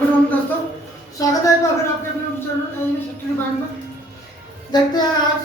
Good morning दोस्तों, स्वागत है एक बार फिर आपके अपने चैनल शिक्षण बाइंड में। देखते हैं आज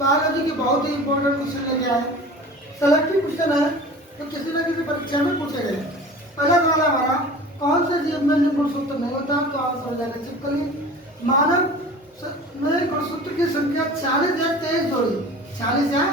बायोलॉजी के बहुत ही इंपॉर्टेंट क्वेश्चन लेके आए। सेलेक्टिव क्वेश्चन है तो किसी न किसी परीक्षा में पूछे गए। पहला सवाल हमारा, कौन से जीव में लिंग गुणसूत्र नहीं होता? तो आप समझ जाएंगे सिंपली, मानव में गुणसूत्र की संख्या 40 या 23 जोड़ी, 40 या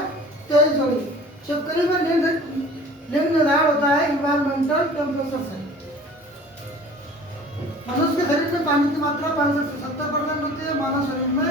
23 जोड़ी। छिपकली में लिंग निर्धारण होता है इन्वायरमेंटल टेम्परेचर से। मनुष्य के शरीर में पानी की मात्रा 65 से 70% होती है। मानव शरीर में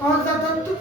कौन सा तत्व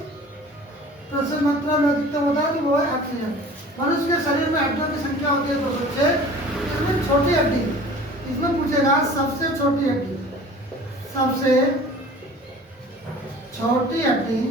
प्रचुर मात्रा में अधिकतम होता है? वो है ऑक्सीजन। मनुष्य के शरीर में हड्डियों की संख्या होती है 206। इसमें छोटी हड्डी, इसमें पूछेगा सबसे छोटी हड्डी, सबसे छोटी हड्डी,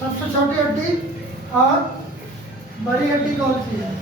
सबसे छोटी हड्डी और बड़ी हड्डी कौन सी है?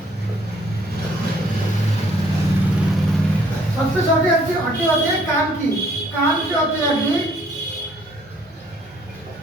सबसे छोटी हड्डी होती है कान की। कान की होती है हड्डी,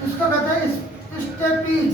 इसको कहते हैं स्टेपीज,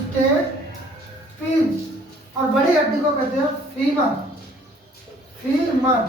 स्टेपीज। और बड़ी हड्डी को कहते हैं फीमर, फीमर।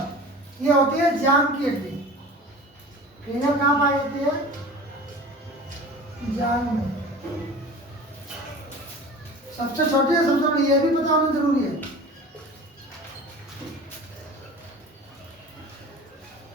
ये होती है जांघ की हड्डी। फीमर कहाँ पाई जाती है? जांघ में। सबसे छोटी है, सबसे बड़ी, ये भी पता होना जरूरी है।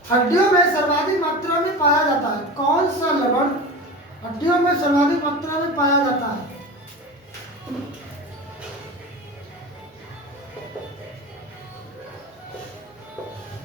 हड्डियों में सर्वाधिक मात्रा में पाया जाता है कौन सा लवण? हड्डियों में सर्वाधिक मात्रा में पाया जाता है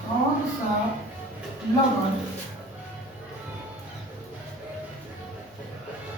कौन सा लवण?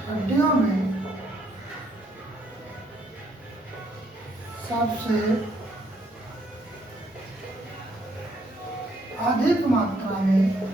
हड्डियों में सबसे अधिक मात्रा में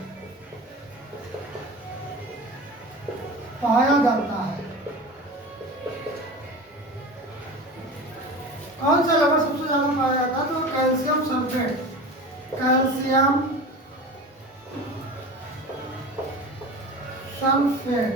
पाया जाता है। कौन सा लवण सबसे ज्यादा पाया जाता है? तो calcium sulphate, calcium sulphate.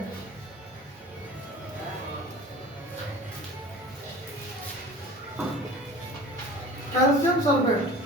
Calcium sulphate.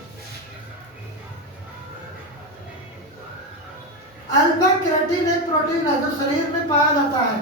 Alpha keratin एक प्रोटीन है जो शरीर में पाया जाता है।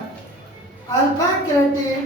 Alpha keratin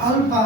alpha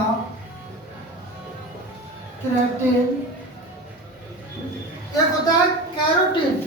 keratin. एक होता है कैरोटीन।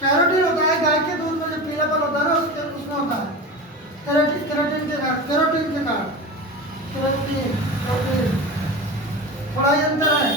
कैरोटीन होता है गाय के दूध में जो पीलापन होता है ना, उसमें होता है केराटिन। केराटिन के कारण, केरोटीन के कारण, केराटिन, प्रोटीन, थोड़ा ही अंतर है।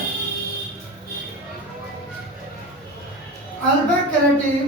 अल्फा केराटिन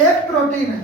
एक प्रोटीन है,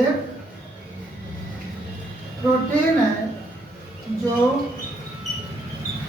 एक प्रोटीन है जो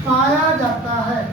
पाया जाता है।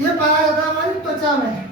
ये पाया जाता है हमारी त्वचा में।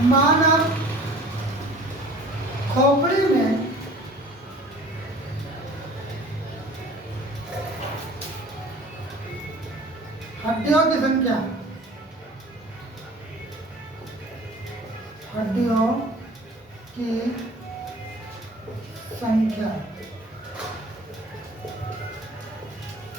मानव खोपड़ी में हड्डियों की संख्या, हड्डियों की संख्या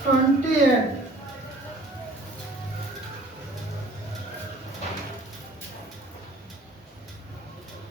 28।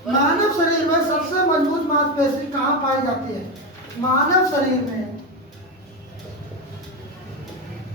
मानव शरीर में सबसे मजबूत मांसपेशी कहाँ पाई जाती है? मानव शरीर में,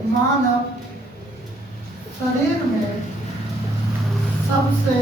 मानव शरीर में सबसे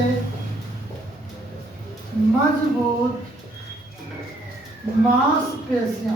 मजबूत मांसपेशियां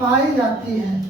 पाई जाती हैं।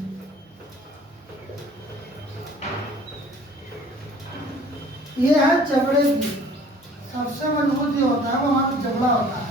ये है जबड़े की। सबसे मजबूत ये होता है वो हमारा जबड़ा होता है।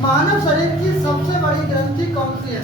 मानव शरीर की सबसे बड़ी ग्रंथि कौन सी है?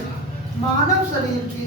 मानव शरीर की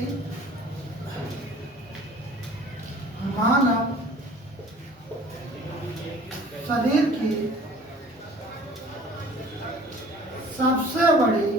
सबसे बड़ी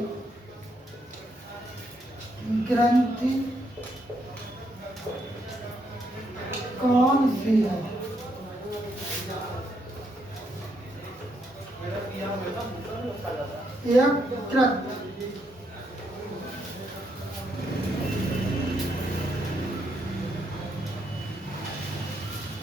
ग्रंथि कौन सी है? यकृत।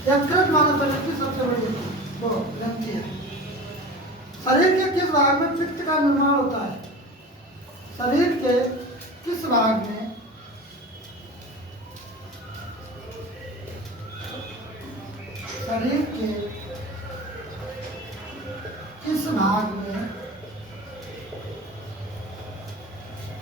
यकृत मानव शरीर की सबसे बड़ी वो ग्रंथि है। शरीर के किस भाग में पित्त का निर्माण होता है? शरीर के किस भाग में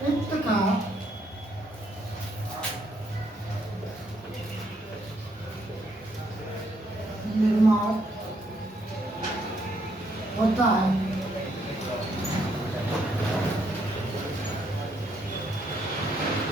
पित्त का निर्माण होता है?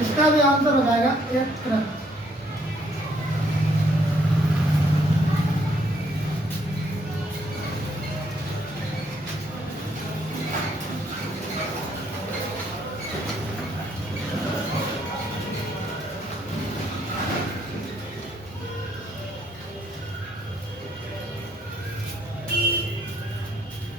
इसका भी आंसर हो जाएगा यकृत।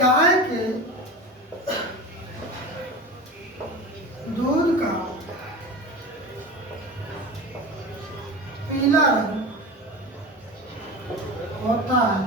गाय के दूध का पीला रंग होता है,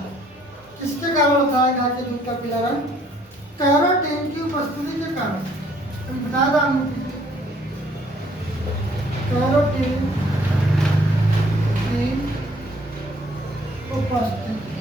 किसके कारण होता है? गाय के दूध का पीला रंग कैरोटीन की उपस्थिति के कारण। बता दें कैरोटीन की उपस्थिति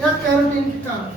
या कैरोटीन के कारण।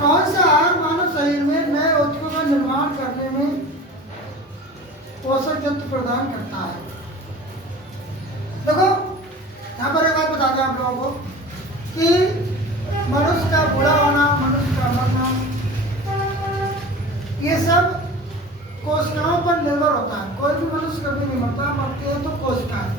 कौन सा आहार मानव शरीर में नए ऊतकों का निर्माण करने में पोषक तत्व प्रदान करता है? देखो यहाँ पर एक बात बता दें आप लोगों को कि मनुष्य का बूढ़ा होना, मनुष्य का मरना, ये सब कोशिकाओं पर निर्भर होता है। कोई भी मनुष्य कभी नहीं मरता, मरते हैं तो कोशिकाएं।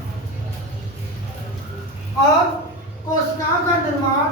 और कोशिकाओं का निर्माण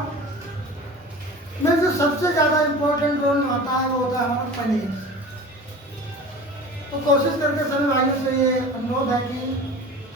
में जो सबसे ज्यादा इम्पोर्टेंट रोल निभाता है वो होता है हमारा पनीर। तो कोशिश करके सभी भाइयों से ये अनुरोध है कि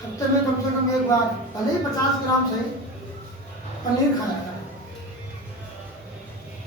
हफ्ते में कम से कम एक बार, भले ही 50 ग्राम से पनीर खाया करें।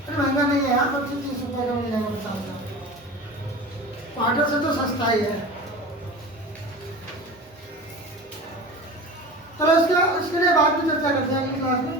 अरे महंगा नहीं है यार, 25-30 रुपये का मिल जाएगा 50 ग्राम। पाउडर से तो सस्ता ही है। चलो इसके लिए बाद में चर्चा करते हैं अगली क्लास में।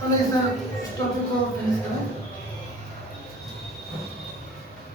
पहले इस टॉपिक को फिनिश करें।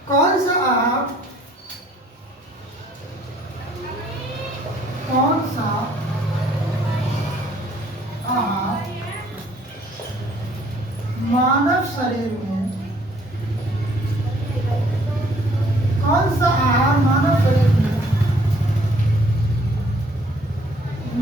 कौन सा आहार मानव शरीर में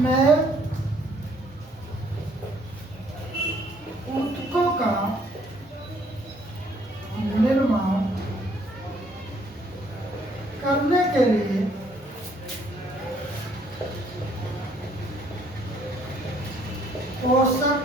नए ऊतकों का निर्माण करने के लिए पोषक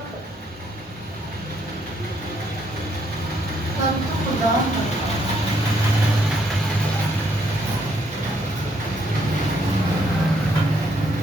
तत्व प्रदान करता है?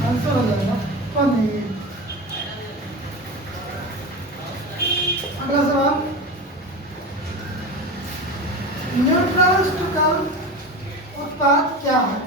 आंसर हो जाएगा पनीर। अगला सवाल, न्यूट्रास्यूटिकल उत्पाद क्या है?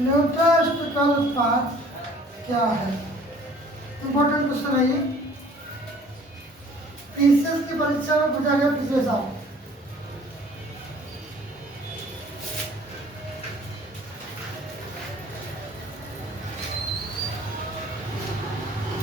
न्यूट्रास्यूटिकल उत्पाद क्या है? इंपॉर्टेंट क्वेश्चन है ये, टीसीएस की परीक्षा में पूछा गया पिछले साल।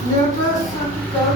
Nutraceutical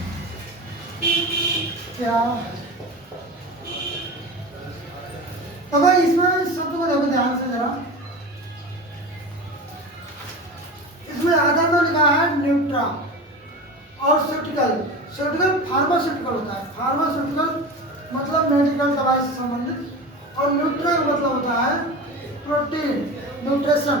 protein, nutrition,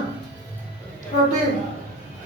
protein.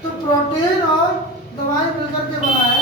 तो प्रोटीन और दवाई मिलकर के बना है,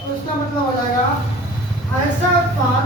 और इसका मतलब हो जाएगा ऐसे उत्पाद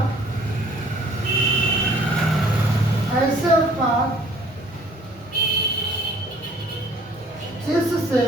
जिससे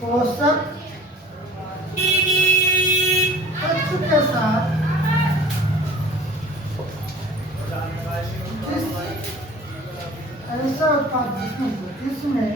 पोषक तत्व के साथ ऐसा उत्पाद जिसमें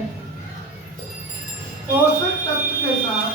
पोषक तत्व के साथ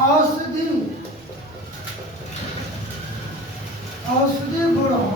औषधि गुण हो।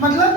मतलब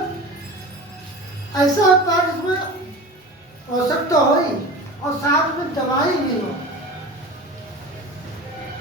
ऐसा उत्पाद जिसमें पोषक तो हो ही और साथ में दवाई भी हो,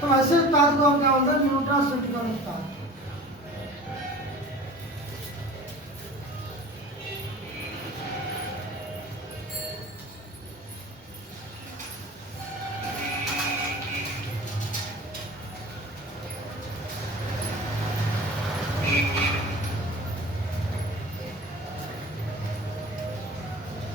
तो ऐसे उत्पाद को हम क्या बोलते हैं? न्यूट्रास्यूटिकल उत्पाद।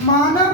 मानव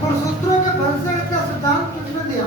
गुणसूत्रों के वंशगत का सिद्धांत किसने दिया?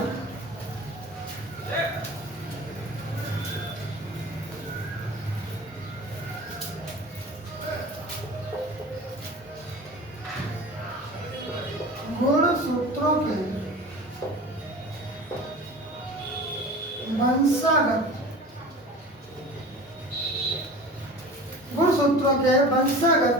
गुणसूत्रों के वंशगत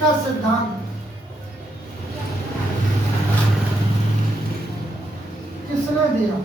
का सिद्धांत किसने दिया?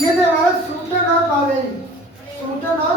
ये थे हमारे सूटन और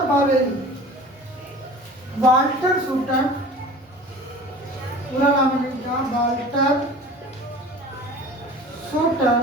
बावेरी। वाल्टर सूटन, पूरा नाम लिखा वाल्टर सूटन,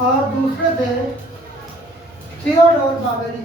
और दूसरे थे थियोडोर बावेरी।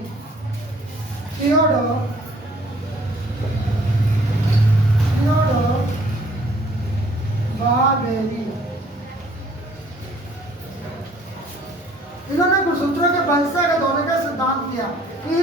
इन्होंने गुणसूत्रों के वंशगत होने का सिद्धांत दिया कि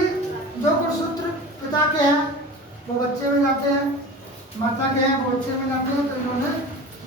जो गुणसूत्र पिता के हैं वो बच्चे में जाते हैं, माता के हैं वो बच्चे में जाते हैं। तो इन्होंने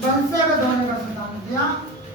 वंशगत होने का सिद्धांत दिया,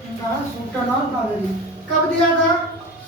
इनका सूटन और बावेरी। कब दिया था?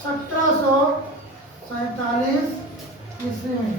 1747 ईस्वी में।